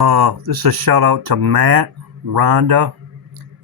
This is a shout out to Matt, Rhonda,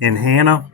and Hannah.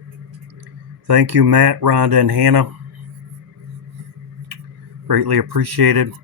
Thank you, Matt, Rhonda, and Hannah. Greatly appreciated.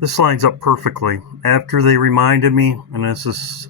This lines up perfectly. After they reminded me, and this is,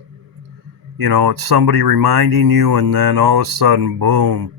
it's somebody reminding you, and then all of a sudden, boom.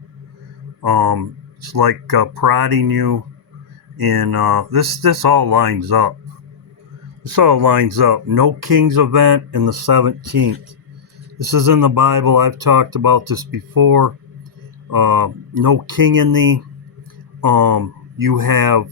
It's like prodding you. And this all lines up. This all lines up. No King's event in the 17th. This is in the Bible. I've talked about this before. No king in thee. You have.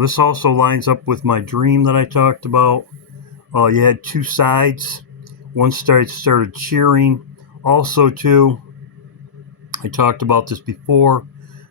This also lines up with my dream that I talked about. You had two sides. One side started cheering. Also, too, I talked about this before.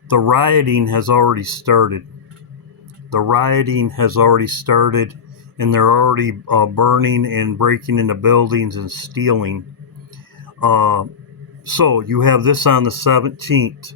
The rioting has already started. The rioting has already started, and they're already burning and breaking into buildings and stealing. So you have this on the 17th.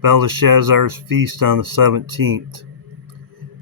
Belshazzars feast on the 17th.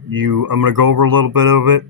I'm going to go over a little bit of it.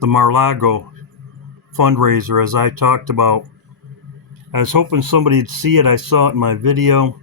The Mar-a-Lago fundraiser, as I talked about. I was hoping somebody would see it. I saw it in my video.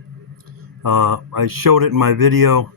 I showed it in my video.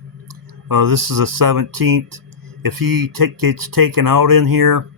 This is the 17th. If he gets taken out in here,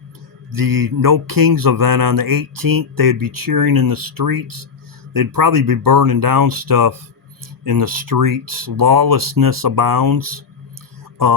the No Kings event on the 18th, they'd be cheering in the streets. They'd probably be burning down stuff in the streets. Lawlessness abounds.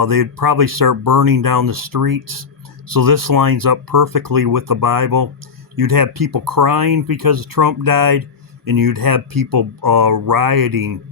They'd probably start burning down the streets. So this lines up perfectly with the Bible. You'd have people crying because Trump died, and you'd have people rioting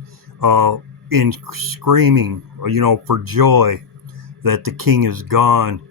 and screaming, for joy that the king is gone.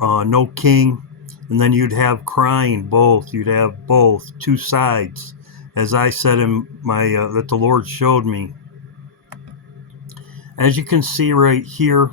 No king. And then you'd have crying both. You'd have both, two sides, as I said in my that the Lord showed me. As you can see right here,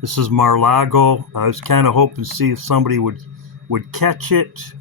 this is Mar-a-Lago. I was kind of hoping to see if somebody would catch it.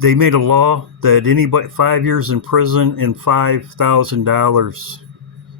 They made a law that anybody 5 years in prison and $5,000.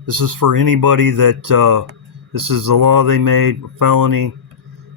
This is for anybody that this is the law they made, felony.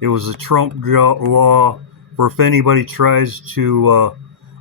It was a Trump law where if anybody tries to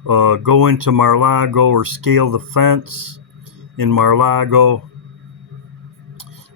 go into Mar-a-Lago or scale the fence in Mar-a-Lago.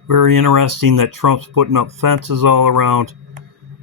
Very interesting that Trump's putting up fences all around,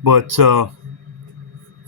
but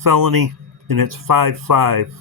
felony, and it's 5.5.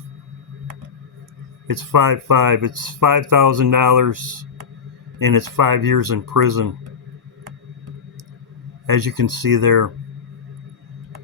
It's 5.5. It's $5,000, and it's 5 years in prison. As you can see there,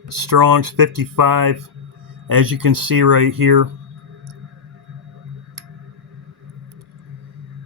Strong's 55. As you can see right here,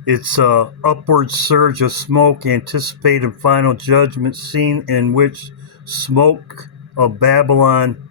it's a upward surge of smoke, anticipated final judgment scene in which smoke of Babylon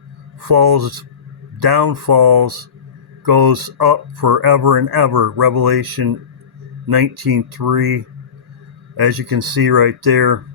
downfalls, goes up forever and ever. Revelation 19:3. As you can see right there.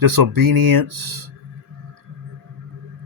Disobedience.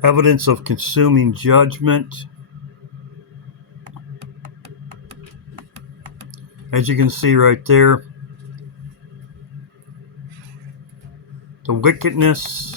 Evidence of consuming judgment. As you can see right there, the wickedness.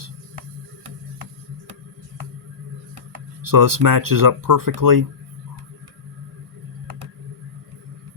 So this matches up perfectly.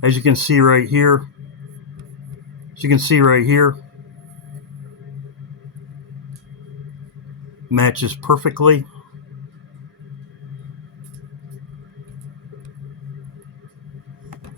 As you can see right here, matches perfectly.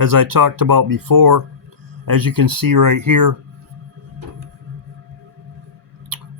As I talked about before, as you can see right here,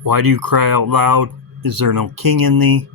why do you cry out loud? Is there no king in thee?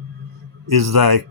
Is thy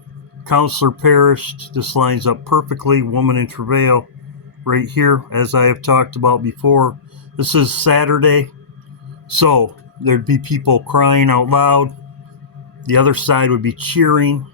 counselor perished? This lines up perfectly. Woman in travail right here, as I have talked about before. This is Saturday, so there'd be people crying out loud. The other side would be cheering.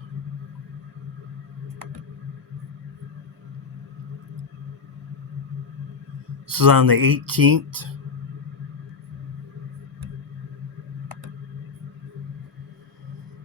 This is on the 18th.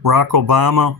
Barack Obama,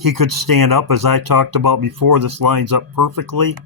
he could stand up, as I talked about before. This lines up perfectly.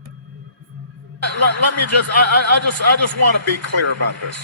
Let me just, I just want to be clear about this.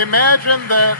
Imagine that.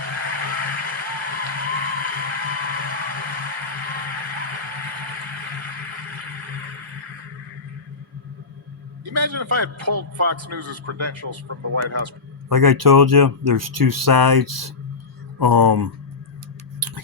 Imagine if I had pulled Fox News' credentials from the White House. Like I told you, there's two sides.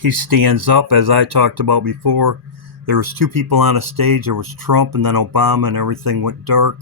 He stands up, as I talked about before. There was two people on a stage. There was Trump and then Obama, and everything went dark.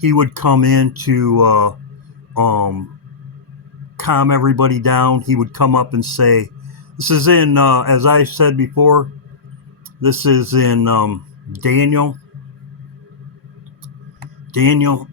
He would come in to calm everybody down. He would come up and say, this is in, as I said before, this is in Daniel. Daniel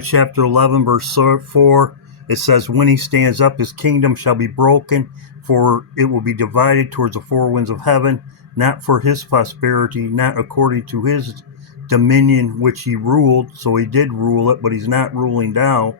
chapter 11, verse 4, it says, when he stands up, his kingdom shall be broken, for it will be divided towards the four winds of heaven, not for his prosperity, not according to his dominion which he ruled. So he did rule it, but he's not ruling now.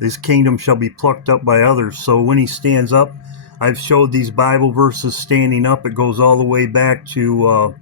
His kingdom shall be plucked up by others. So when he stands up, I've showed these Bible verses standing up. It goes all the way back to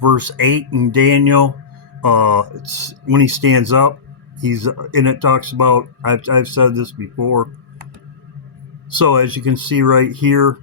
verse 8 in Daniel. It's when he stands up, and it talks about, I've said this before. So as you can see right here,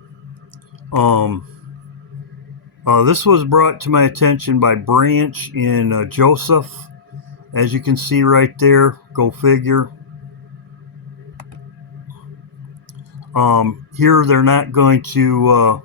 this was brought to my attention by Branch in Joseph. As you can see right there, go figure. Here they're not going to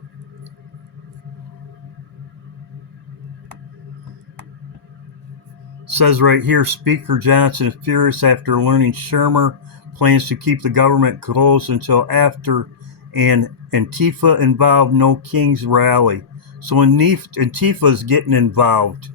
says right here, Speaker Johnson is furious after learning Shermer plans to keep the government closed until after an Antifa-involved No Kings rally. So Antifa is getting involved.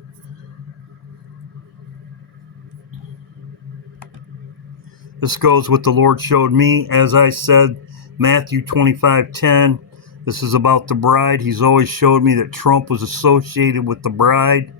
This goes with the Lord showed me, as I said, Matthew 25:10. This is about the bride. He's always showed me that Trump was associated with the bride.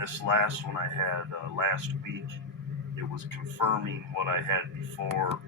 This last one I had last week, it was confirming what I had before,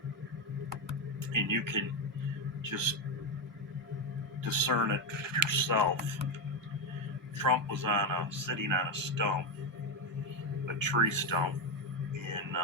and you can just discern it yourself. Trump was sitting on a stump, a tree stump, and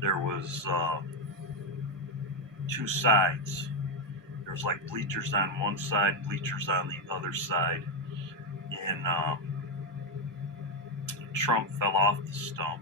there was two sides. There's like bleachers on one side, bleachers on the other side, and Trump fell off the stump,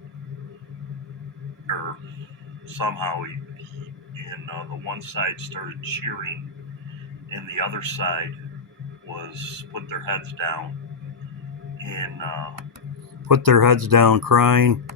or somehow the one side started cheering, and the other side was put their heads down, and put their heads down, crying,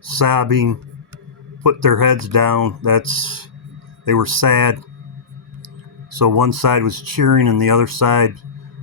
sobbing, put their heads down. They were sad. So one side was cheering, and the other side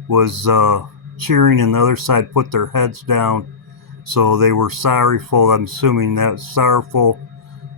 was cheering, and the other side put their heads down. So they were sorrowful. I'm assuming that sorrowful.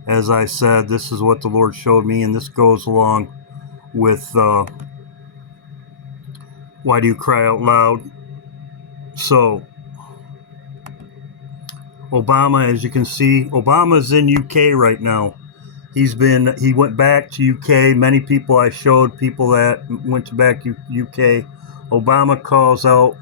As I said, this is what the Lord showed me, and this goes along with why do you cry out loud? So Obama, as you can see, Obama's in UK right now. He went back to UK. Many people I showed, people that went back to UK. Obama calls out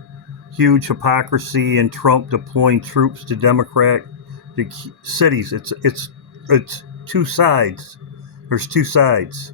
huge hypocrisy in Trump deploying troops to Democratic cities. It's two sides. There's two sides.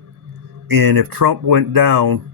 And if Trump went down,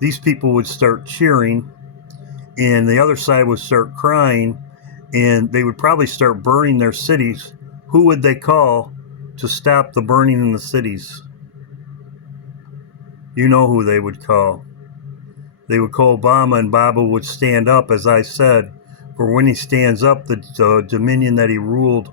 these people would start cheering, and the other side would start crying, and they would probably start burning their cities. Who would they call to stop the burning in the cities? You know who they would call. They would call Obama, and Baba would stand up, as I said. For when he stands up, the dominion that he ruled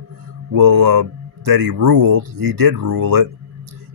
he did rule it.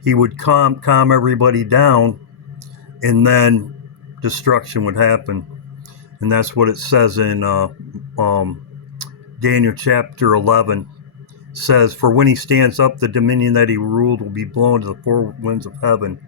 He would calm everybody down, and then destruction would happen. And that's what it says in Daniel chapter 11. It says, for when he stands up, the dominion that he ruled will be blown to the four winds of heaven.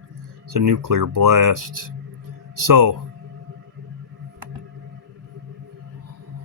It's a nuclear blast. So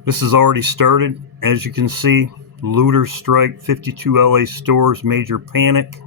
This has already started. As you can see, looters strike 52 LA stores, major panic.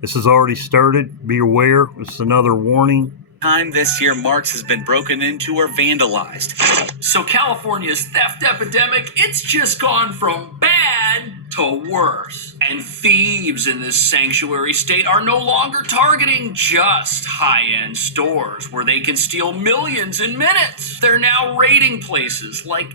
This has already started. Be aware. This is another warning. Time this year, Marks has been broken into or vandalized. So California's theft epidemic, it's just gone from bad to worse. And thieves in this sanctuary state are no longer targeting just high-end stores where they can steal millions in minutes. They're now raiding places like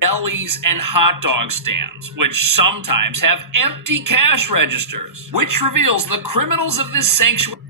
delis and hot dog stands, which sometimes have empty cash registers, which reveals the criminals of this sanctuary.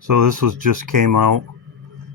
So this was just came out.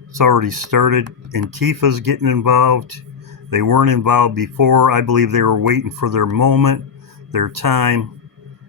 It's already started. Antifa's getting involved. They weren't involved before. I believe they were waiting for their moment, their time.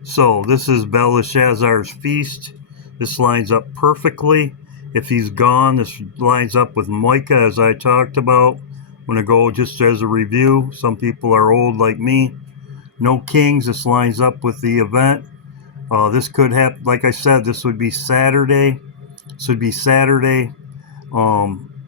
So this is Belshazzars' feast. This lines up perfectly. If he's gone, this lines up with Micah, as I talked about. I'm going to go just as a review. Some people are old like me. No kings. This lines up with the event. This could happen. Like I said, this would be Saturday. This would be Saturday.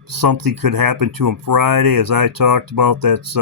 Something could happen to him Friday, as I talked about. That's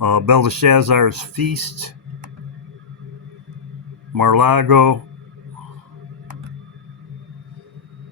Belshazzar's feast. Mar-a-Lago.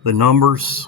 The numbers.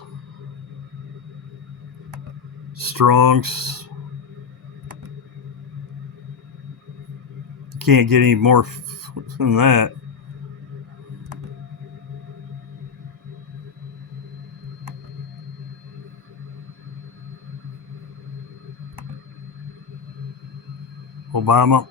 Strongs. Can't get any more than that. Obama.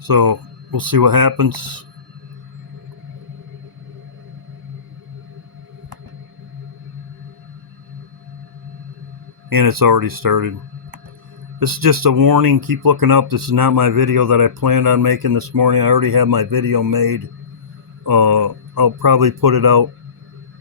So we'll see what happens. And it's already started. This is just a warning. Keep looking up. This is not my video that I planned on making this morning. I already have my video made. I'll probably put it out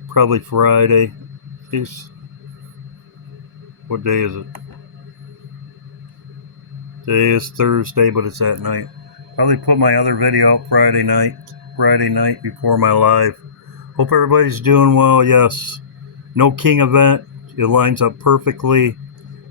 probably Friday. What day is it? Today is Thursday, but it's at night. Probably put my other video out Friday night before my live. Hope everybody's doing well. Yes. No king event. It lines up perfectly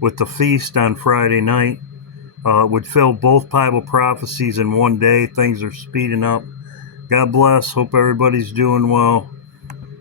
with the feast on Friday night. Would fill both Bible prophecies in one day. Things are speeding up. God bless. Hope everybody's doing well.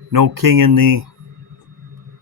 No king in thee.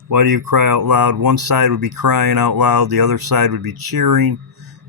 Why do you cry out loud? One side would be crying out loud. The other side would be cheering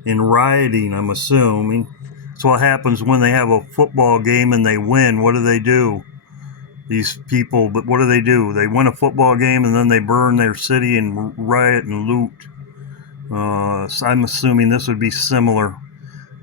and rioting, I'm assuming. That's what happens when they have a football game and they win. What do? These people, but what do? They win a football game and then they burn their city and riot and loot. So I'm assuming this would be similar.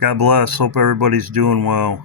God bless. Hope everybody's doing well.